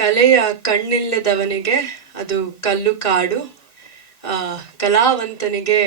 ಕಲೆಯ ಕಣ್ಣಿಲ್ಲದವನಿಗೆ ಅದು ಕಲ್ಲು ಕಾಡು, ಕಲಾವಂತನಿಗೆ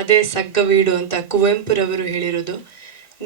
ಅದೇ ಸಗ್ಗವೀಡು ಅಂತ ಕುವೆಂಪುರವರು ಹೇಳಿರೋದು.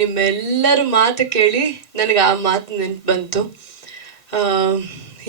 ನಿಮ್ಮೆಲ್ಲರ ಮಾತು ಕೇಳಿ ನನಗೆ ಆ ಮಾತು ನೆನಪು ಬಂತು.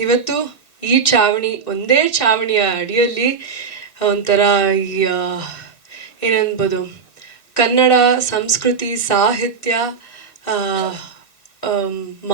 ಇವತ್ತು ಈ ಚಾವಣಿ, ಒಂದೇ ಚಾವಣಿಯ ಅಡಿಯಲ್ಲಿ ಒಂಥರ ಈ ಏನನ್ಬೋದು, ಕನ್ನಡ ಸಂಸ್ಕೃತಿ, ಸಾಹಿತ್ಯ,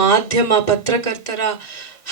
ಮಾಧ್ಯಮ, ಪತ್ರಕರ್ತರ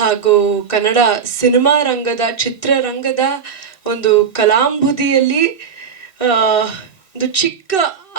ಹಾಗೂ ಕನ್ನಡ ಸಿನಿಮಾ ರಂಗದ, ಚಿತ್ರರಂಗದ ಒಂದು ಕಲಾಂಬುದಿಯಲ್ಲಿ ಒಂದು ಚಿಕ್ಕ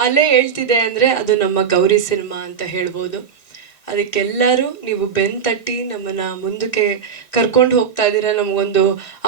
ಅಲೆ ಹೇಳ್ತಿದೆ ಅಂದರೆ ಅದು ನಮ್ಮ ಗೌರಿ ಸಿನಿಮಾ ಅಂತ ಹೇಳ್ಬೋದು. ಅದಕ್ಕೆಲ್ಲರೂ ನೀವು ಬೆನ್ತಟ್ಟಿ ನಮ್ಮನ್ನು ಮುಂದಕ್ಕೆ ಕರ್ಕೊಂಡು ಹೋಗ್ತಾ ಇದ್ದೀರಾ, ನಮಗೊಂದು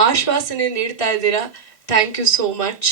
ಆಶ್ವಾಸನೆ ನೀಡ್ತಾ ಇದ್ದೀರಾ. Thank you so much.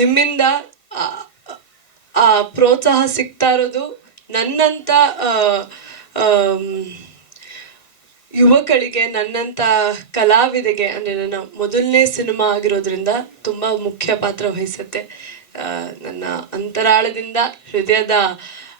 ನಿಮ್ಮಿಂದ ಆ ಪ್ರೋತ್ಸಾಹ ಸಿಗ್ತಾ ಇರೋದು ನನ್ನಂಥ ಯುವಕಳಿಗೆ, ನನ್ನಂಥ ಕಲಾವಿದೆಗೆ, ಅಂದರೆ ನನ್ನ ಮೊದಲನೇ ಸಿನಿಮಾ ಆಗಿರೋದ್ರಿಂದ ತುಂಬ ಮುಖ್ಯ ಪಾತ್ರ ವಹಿಸುತ್ತೆ. ನನ್ನ ಅಂತರಾಳದಿಂದ, ಹೃದಯದ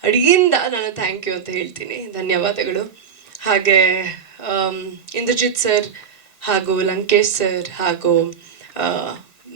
ಅಡಿಯಿಂದ ನಾನು ಥ್ಯಾಂಕ್ ಯು ಅಂತ ಹೇಳ್ತೀನಿ. ಧನ್ಯವಾದಗಳು. ಹಾಗೆ ಇಂದ್ರಜಿತ್ ಸರ್ ಹಾಗೂ ಲಂಕೇಶ್ ಸರ್ ಹಾಗೂ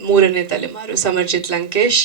ಮೂರನೇ ತಲೆಮಾರು ಸಮರ್ಜಿತ್ ಲಂಕೇಶ್,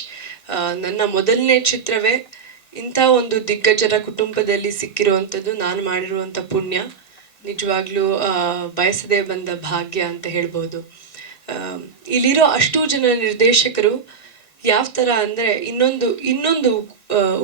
ನನ್ನ ಮೊದಲನೇ ಚಿತ್ರವೇ ಇಂಥ ಒಂದು ದಿಗ್ಗಜರ ಕುಟುಂಬದಲ್ಲಿ ಸಿಕ್ಕಿರುವಂಥದ್ದು ನಾನು ಮಾಡಿರುವಂಥ ಪುಣ್ಯ. ನಿಜವಾಗ್ಲೂ ಬಯಸದೇ ಬಂದ ಭಾಗ್ಯ ಅಂತ ಹೇಳ್ಬೋದು. ಇಲ್ಲಿರೋ ಅಷ್ಟು ಜನ ನಿರ್ದೇಶಕರು ಯಾವ ಥರ ಅಂದರೆ, ಇನ್ನೊಂದು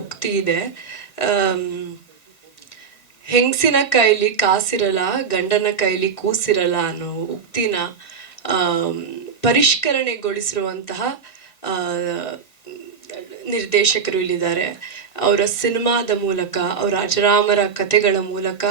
ಉಕ್ತಿ ಇದೆ, ಹೆಂಗಸಿನ ಕೈಲಿ ಕಾಸಿರಲ್ಲ, ಗಂಡನ ಕೈಲಿ ಕೂಸಿರಲ್ಲ ಅನ್ನೋ ಉಕ್ತಿನ ಪರಿಷ್ಕರಣೆಗೊಳಿಸಿರುವಂತಹ ನಿರ್ದೇಶಕರು ಇಲ್ಲಿದ್ದಾರೆ. ಅವರ ಸಿನಿಮಾದ ಮೂಲಕ, ಅವರ ಅಜರಾಮರ ಕಥೆಗಳ ಮೂಲಕ,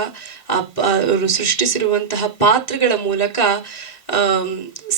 ಅವರು ಸೃಷ್ಟಿಸಿರುವಂತಹ ಪಾತ್ರಗಳ ಮೂಲಕ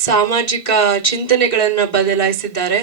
ಸಾಮಾಜಿಕ ಚಿಂತನೆಗಳನ್ನು ಬದಲಾಯಿಸಿದ್ದಾರೆ.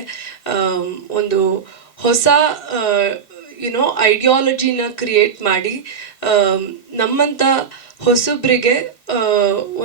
ಒಂದು ಹೊಸ ಐಡಿಯಾಲಜಿನ ಕ್ರಿಯೇಟ್ ಮಾಡಿ ನಮ್ಮಂಥ ಹೊಸಬ್ರಿಗೆ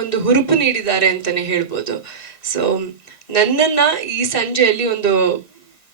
ಒಂದು ಹುರುಪು ನೀಡಿದ್ದಾರೆ ಅಂತಲೇ ಹೇಳ್ಬೋದು. ಸೊ ನನ್ನನ್ನು ಈ ಸಂಜೆಯಲ್ಲಿ ಒಂದು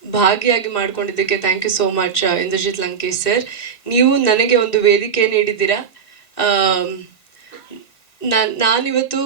ಭಾಗಿಯಾಗಿ ಮಾಡ್ಕೊಂಡಿದ್ದಕ್ಕೆ thank you so much Indrajit Lankesh sir. ನೀವು ನನಗೆ ಒಂದು ವೇದಿಕೆ ನೀಡಿದ್ದೀರಾ. ನಾನಿವತ್ತು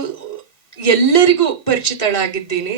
ಎಲ್ಲರಿಗೂ ಪರಿಚಿತಳಾಗಿದ್ದೀನಿ,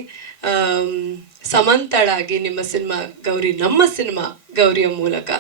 ಸಮಂತಳಾಗಿ ನಿಮ್ಮ ಸಿನಿಮಾ ಗೌರಿ, ನಮ್ಮ ಸಿನಿಮಾ ಗೌರಿಯ ಮೂಲಕ.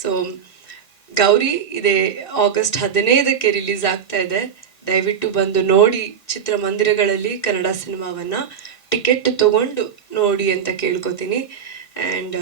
ಸೊ ಗೌರಿ ಇದೇ ಆಗಸ್ಟ್ 15ಕ್ಕೆ ರಿಲೀಸ್ ಆಗ್ತಾ ಇದೆ. ದಯವಿಟ್ಟು ಬಂದು ನೋಡಿ, ಚಿತ್ರಮಂದಿರಗಳಲ್ಲಿ ಕನ್ನಡ ಸಿನಿಮಾವನ್ನು ಟಿಕೆಟ್ ತಗೊಂಡು ನೋಡಿ ಅಂತ ಕೇಳ್ಕೊತೀನಿ. ಆ್ಯಂಡ್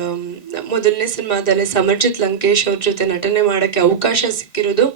ಮೊದಲನೇ ಸಿನಿಮಾದಲ್ಲೇ ಸಮರ್ಜಿತ್ ಲಂಕೇಶ್ ಅವ್ರ ಜೊತೆ ನಟನೆ ಮಾಡೋಕ್ಕೆ ಅವಕಾಶ ಸಿಕ್ಕಿರೋದು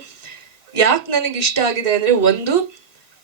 ಯಾಕೆ ನನಗೆ ಇಷ್ಟ ಆಗಿದೆ ಅಂದರೆ, ಒಂದು,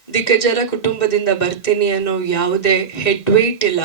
ದಿಗ್ಗಜರ ಕುಟುಂಬದಿಂದ ಬರ್ತೀನಿ ಅನ್ನೋ ಯಾವುದೇ ಹೆಡ್ ವೆಯ್ಟ್ ಇಲ್ಲ.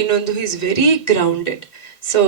ಇನ್ನೊಂದು, ಈಸ್ ವೆರಿ ಗ್ರೌಂಡೆಡ್. ಸೊ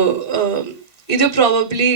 ಇದು ಪ್ರಾಬಬ್ಲಿ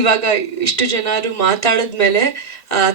ಇವಾಗ ಇಷ್ಟು ಜನರು ಮಾತಾಡಿದ್ಮೇಲೆ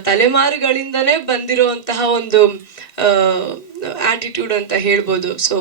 ತಲೆಮಾರುಗಳಿಂದನೇ ಬಂದಿರುವಂತಹ ಒಂದು ಆ್ಯಟಿಟ್ಯೂಡ್ ಅಂತ ಹೇಳ್ಬೋದು. ಸೊ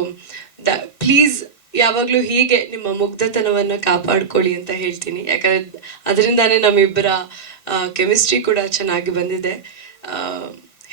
ಪ್ಲೀಸ್ ಯಾವಾಗಲೂ ಹೀಗೆ ನಿಮ್ಮ ಮುಗ್ಧತನವನ್ನು ಕಾಪಾಡ್ಕೊಳ್ಳಿ ಅಂತ ಹೇಳ್ತೀನಿ. ಯಾಕಂದರೆ ಅದರಿಂದಾನೇ ನಮ್ಮಿಬ್ಬರ ಕೆಮಿಸ್ಟ್ರಿ ಕೂಡ ಚೆನ್ನಾಗಿ ಬಂದಿದೆ.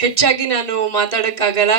ಹೆಚ್ಚಾಗಿ ನಾನು ಮಾತಾಡೋಕ್ಕಾಗಲ್ಲ.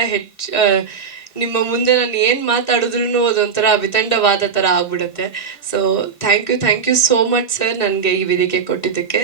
ನಿಮ್ಮ ಮುಂದೆ ನಾನು ಏನು ಮಾತಾಡಿದ್ರೂ ಅದೊಂಥರ ವಿತಂಡವಾದ ಥರ ಆಗ್ಬಿಡುತ್ತೆ. So thank you so much sir, ನನಗೆ ಈ ವೇದಿಕೆ ಕೊಟ್ಟಿದ್ದಕ್ಕೆ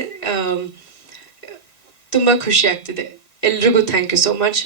ತುಂಬ ಖುಷಿ ಆಗ್ತಿದೆ. ಎಲ್ರಿಗೂ ಥ್ಯಾಂಕ್ ಯು ಸೋ ಮಚ್.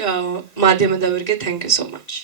ಮಾಧ್ಯಮದವರಿಗೆ ಥ್ಯಾಂಕ್ ಯು ಸೋ ಮಚ್.